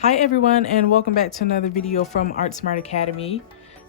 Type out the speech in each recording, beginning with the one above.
Hi everyone, and welcome back to another video from Art Smart Academy.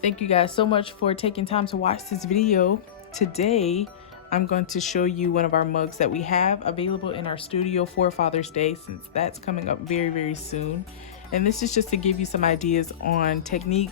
Thank you guys so much for taking time to watch this video. Today I'm going to show you one of our mugs that we have available in our studio for Father's Day, since that's coming up very soon. And this is just to give you some ideas on technique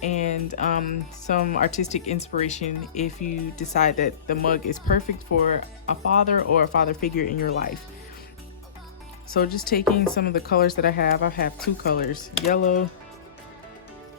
and some artistic inspiration if you decide that the mug is perfect for a father or a father figure in your life. So just taking some of the colors that I have two colors, yellow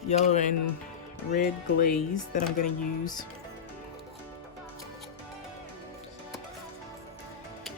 and red glaze that I'm going to use.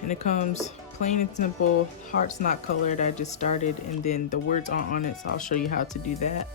And it comes plain and simple, hearts not colored. I just started and then the words aren't on it, so I'll show you how to do that.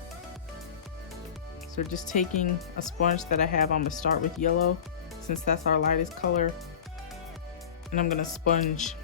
So just taking a sponge that I have, I'm going to start with yellow since that's our lightest color. And I'm going to sponge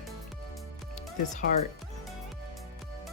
this heart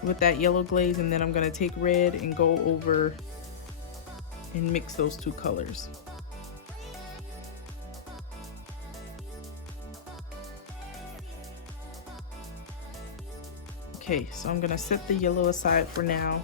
with that yellow glaze, and then I'm going to take red and go over and mix those two colors. Okay, so I'm going to set the yellow aside for now,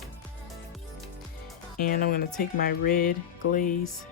and I'm going to take my red glaze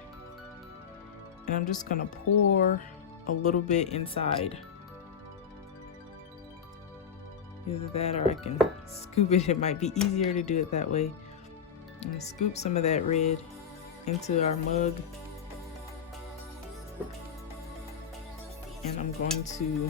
and I'm just going to pour a little bit inside. Either that or I can scoop it. It might be easier to do it that way. I'm gonna scoop some of that red into our mug. And I'm going to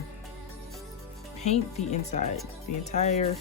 paint the inside. The entire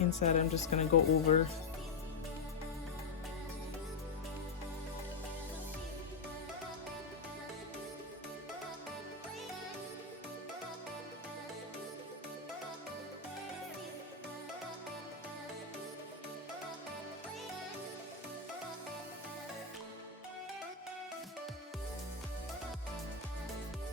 inside I'm just gonna go over.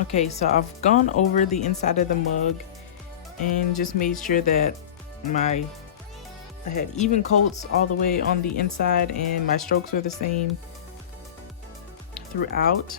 Okay, so I've gone over the inside of the mug and just made sure that I had even coats all the way on the inside and my strokes were the same throughout.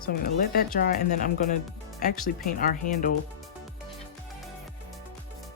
So I'm gonna let that dry, and then I'm gonna actually paint our handle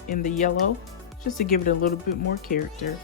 in the yellow just to give it a little bit more character.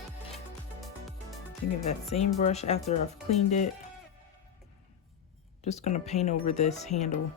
Taking that same brush after I've cleaned it, just gonna paint over this handle.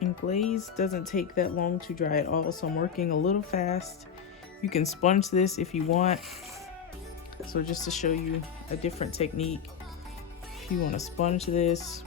And glaze doesn't take that long to dry at all, so I'm working a little fast. You can sponge this if you want. So just to show you a different technique, if you want to sponge this,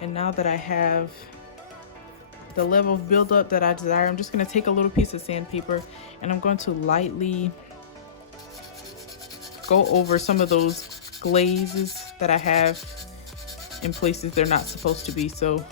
and now that I have the level of buildup that I desire, I'm just going to take a little piece of sandpaper and I'm going to lightly go over some of those glazes that I have in places they're not supposed to be. So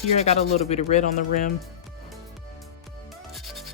here I got a little bit of red on the rim.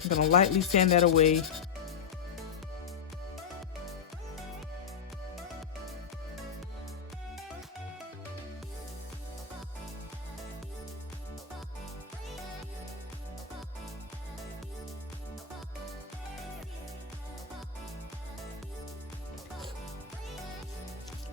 I'm going to lightly sand that away.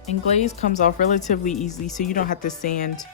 And glaze comes off relatively easily, so you don't have to sand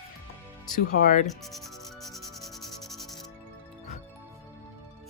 too hard.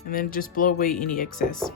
And then just blow away any excess.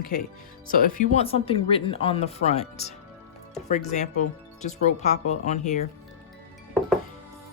Okay, so if you want something written on the front, for example, just wrote Papa on here.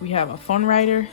We have a fun writer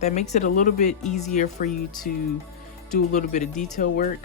that makes it a little bit easier for you to do a little bit of detail work.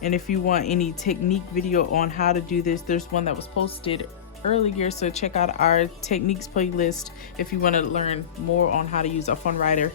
And if you want any technique video on how to do this, there's one that was posted earlier, so check out our techniques playlist if you want to learn more on how to use a fun writer.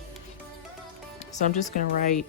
So I'm just gonna write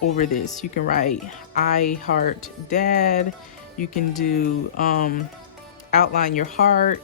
over this. You can write I heart dad. You can do outline your heart.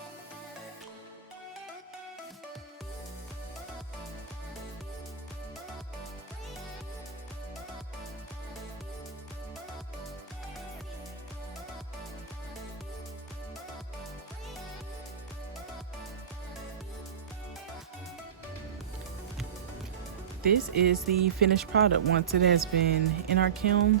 This is the finished product once it has been in our kiln.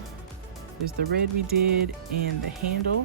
There's the red we did and the handle.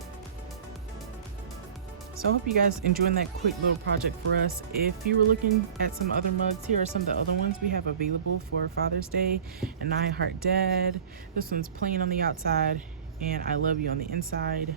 So I hope you guys enjoying that quick little project for us. If you were looking at some other mugs, here are some of the other ones we have available for Father's Day. And I Heart Dad. This one's plain on the outside and I love you on the inside.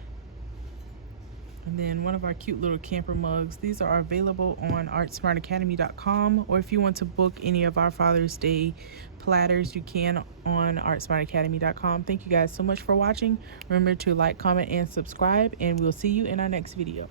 And then one of our cute little camper mugs. These are available on artsmartacademy.com, or if you want to book any of our Father's Day platters, you can on artsmartacademy.com. Thank you guys so much for watching. Remember to like, comment, and subscribe, and we'll see you in our next video.